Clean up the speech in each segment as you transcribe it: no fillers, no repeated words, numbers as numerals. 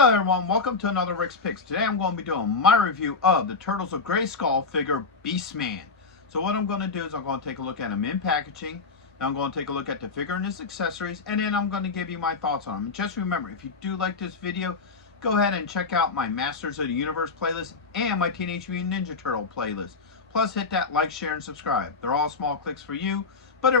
Hello everyone, welcome to another Rick's Picks. Today I'm going to be doing my review of the Turtles of Grayskull figure Beastman. So what I'm going to do is I'm going to take a look at him in packaging. Then I'm going to take a look at the figure and his accessories. And then I'm going to give you my thoughts on him. And just remember, if you do like this video, go ahead and check out my Masters of the Universe playlist and my Teenage Mutant Ninja Turtle playlist. Plus hit that like, share, and subscribe. They're all small clicks for you, but it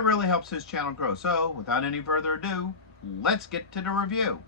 really helps this channel grow. So without any further ado, let's get to the review.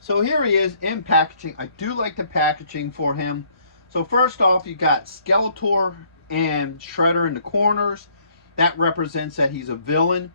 So here he is in packaging. I do like the packaging for him. So first off, you got Skeletor and Shredder in the corners. That represents that he's a villain.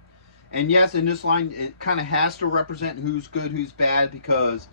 And yes, in this line, it kind of has to represent who's good, who's bad, because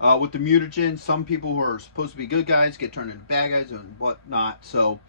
with the mutagen, some people who are supposed to be good guys get turned into bad guys and whatnot. So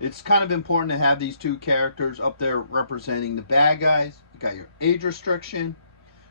it's kind of important to have these two characters up there representing the bad guys. You got your age restriction,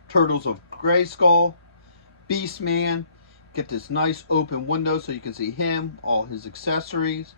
Turtles of Grayskull, Beastman. Get this nice open window so you can see him, all his accessories.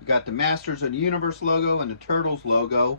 You got the Masters of the Universe logo and the Turtles logo.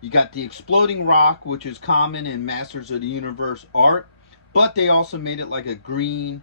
You got the exploding rock, which is common in Masters of the Universe art, but they also made it like a green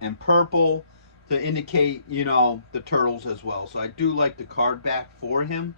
and purple to indicate, you know, the turtles as well. So I do like the card back for him.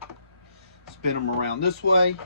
Spin him around this way.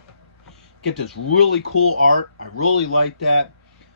Get this really cool art. I really like that.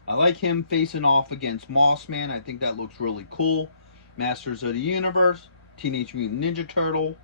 I like him facing off against Mossman. I think that looks really cool. Masters of the Universe, Teenage Mutant Ninja Turtle,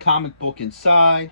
comic book inside.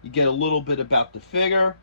You get a little bit about the figure.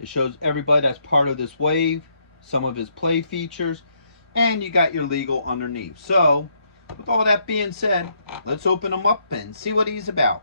It shows everybody that's part of this wave, some of his play features, and you got your legal underneath. So, with all that being said, let's open him up and see what he's about.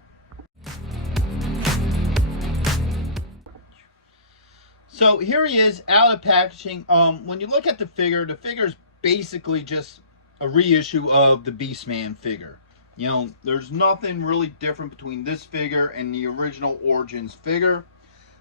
So here he is out of packaging. When you look at the figure is basically just a reissue of the Beastman figure. You know, there's nothing really different between this figure and the original Origins figure.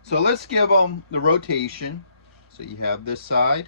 So let's give them the rotation. So you have this side.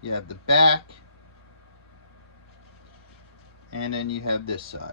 You have the back. And then you have this side.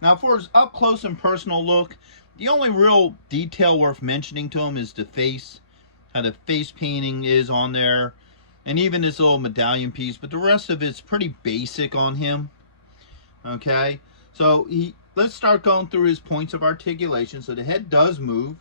Now for his up close and personal look, the only real detail worth mentioning to him is the face, how the face painting is on there, and even this little medallion piece, but the rest of it's pretty basic on him. Okay, so let's start going through his points of articulation. So the head does move.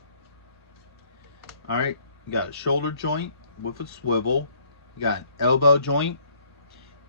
All right, you got a shoulder joint with a swivel, you got an elbow joint,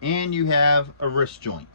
and you have a wrist joint.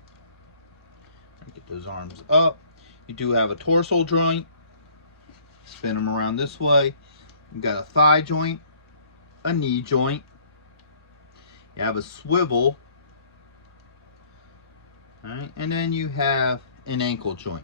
Get those arms up. You do have a torso joint. Spin them around this way. You got a thigh joint, a knee joint. You have a swivel. Alright, and then you have an ankle joint.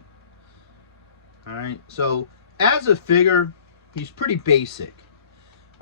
Alright, so as a figure, he's pretty basic.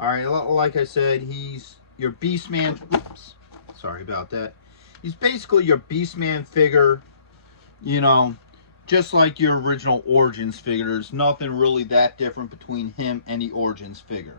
Alright, like I said, he's your Beastman. Oops, sorry about that. He's basically your Beastman figure, you know, just like your original Origins figure. There's nothing really that different between him and the Origins figure.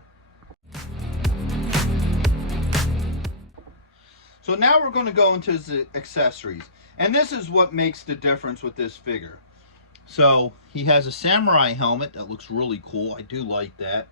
So now we're going to go into his accessories. And this is what makes the difference with this figure. So he has a samurai helmet that looks really cool. I do like that.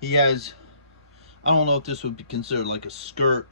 He has, I don't know if this would be considered like a skirt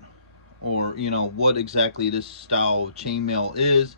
or, you know, what exactly this style of chainmail is.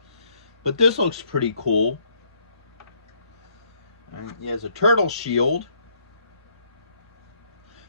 But this looks pretty cool. And he has a turtle shield.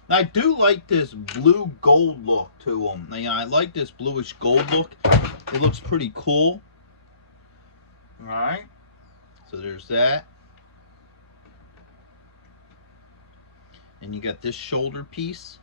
Now, I do like this blue gold look to him. Now, I like this bluish gold look. It looks pretty cool. Alright. So there's that. And you got this shoulder piece.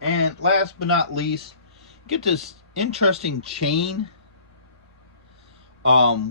And last but not least, get this interesting chain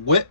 whip.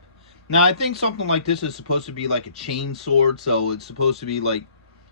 Now I think something like this is supposed to be like a chain sword, so it's supposed to be like,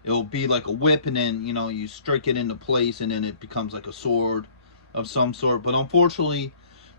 it'll be like a whip, and then, you know, you strike it into place and then it becomes like a sword of some sort. But unfortunately,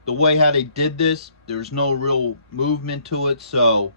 the way how they did this, there's no real movement to it, so,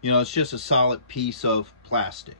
you know, it's just a solid piece of plastic.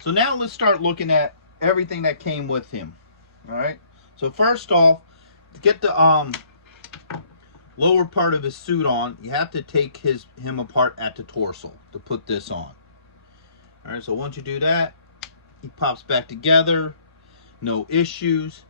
So now let's start looking at everything that came with him. All right, so first off, to get the lower part of his suit on, you have to take him apart at the torso to put this on. All right, so once you do that, he pops back together, no issues.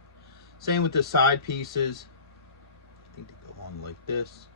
Same with the side pieces. I think they go on like this.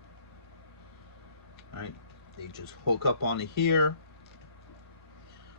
All right, they just hook up onto here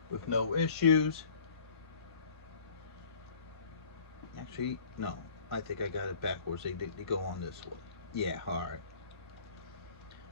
with no issues. Actually, no, I think I got it backwards. They go on this way. Yeah, all right.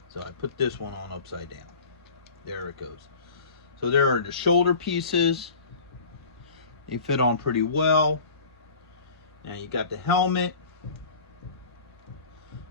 So I put this one on upside down. There it goes. So there are the shoulder pieces. They fit on pretty well. Now you got the helmet.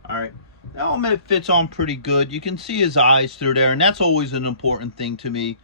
All right, the helmet fits on pretty good. You can see his eyes through there, and that's always an important thing to me,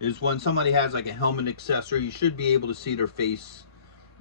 is when somebody has like a helmet accessory, you should be able to see their face,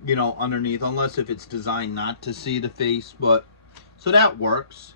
you know, underneath, unless if it's designed not to see the face. But so that works.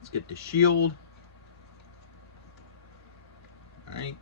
Let's get the shield. All right.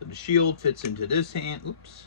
So the shield fits into this hand. Oops.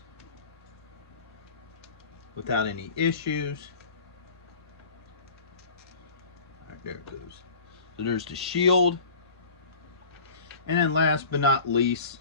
Without any issues. All right, there it goes. So there's the shield. And then last but not least,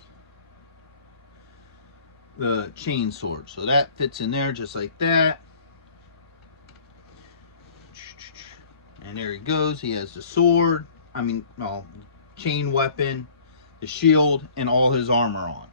the chain sword. So that fits in there just like that. And there he goes. He has the sword. I mean, well, chain weapon, the shield, and all his armor on.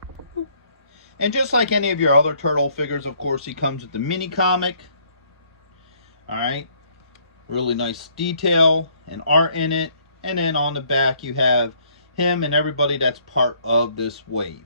And just like any of your other turtle figures, of course, he comes with the mini comic. All right. Really nice detail and art in it. And then on the back, you have him and everybody that's part of this wave.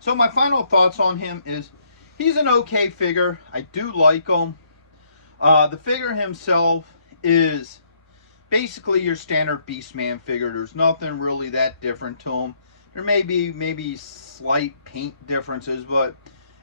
So my final thoughts on him is he's an okay figure. I do like him. The figure himself is basically your standard Beastman figure. There's nothing really that different to him. There may be maybe slight paint differences, but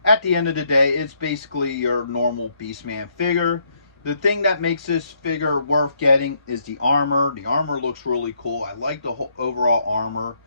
at the end of the day, it's basically your normal Beastman figure. The thing that makes this figure worth getting is the armor. The armor looks really cool. I like the whole overall armor.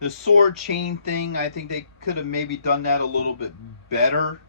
The sword chain thing, I think they could have maybe done that a little bit better.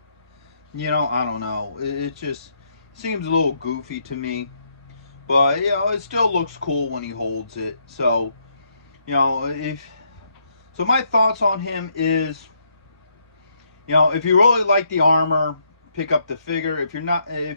You know, I don't know. It just seems a little goofy to me. But, you know, it still looks cool when he holds it. So, you know, so my thoughts on him is, you know, if you really like the armor, pick up the figure. If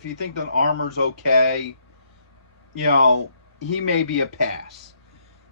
you think the armor's okay, you know, he may be a pass.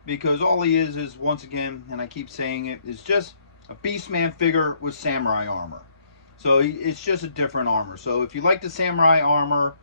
Because all he is once again, and I keep saying it, is just a Beastman figure with samurai armor. So it's just a different armor. So if you like the samurai armor,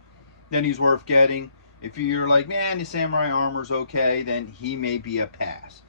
then he's worth getting. If you're like, man, the samurai armor's okay, then he may be a pass.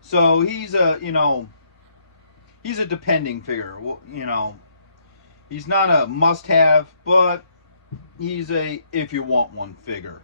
So he's a, you know, he's a depending figure. Well, you know, he's not a must-have, but he's a if you want one figure.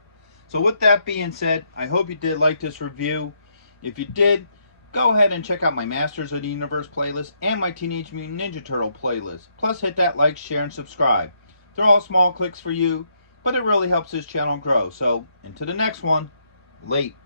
So with that being said, I hope you did like this review. If you did, go ahead and check out my Masters of the Universe playlist and my Teenage Mutant Ninja Turtle playlist. Plus hit that like, share, and subscribe. They're all small clicks for you, but it really helps this channel grow. So, into the next one. Late.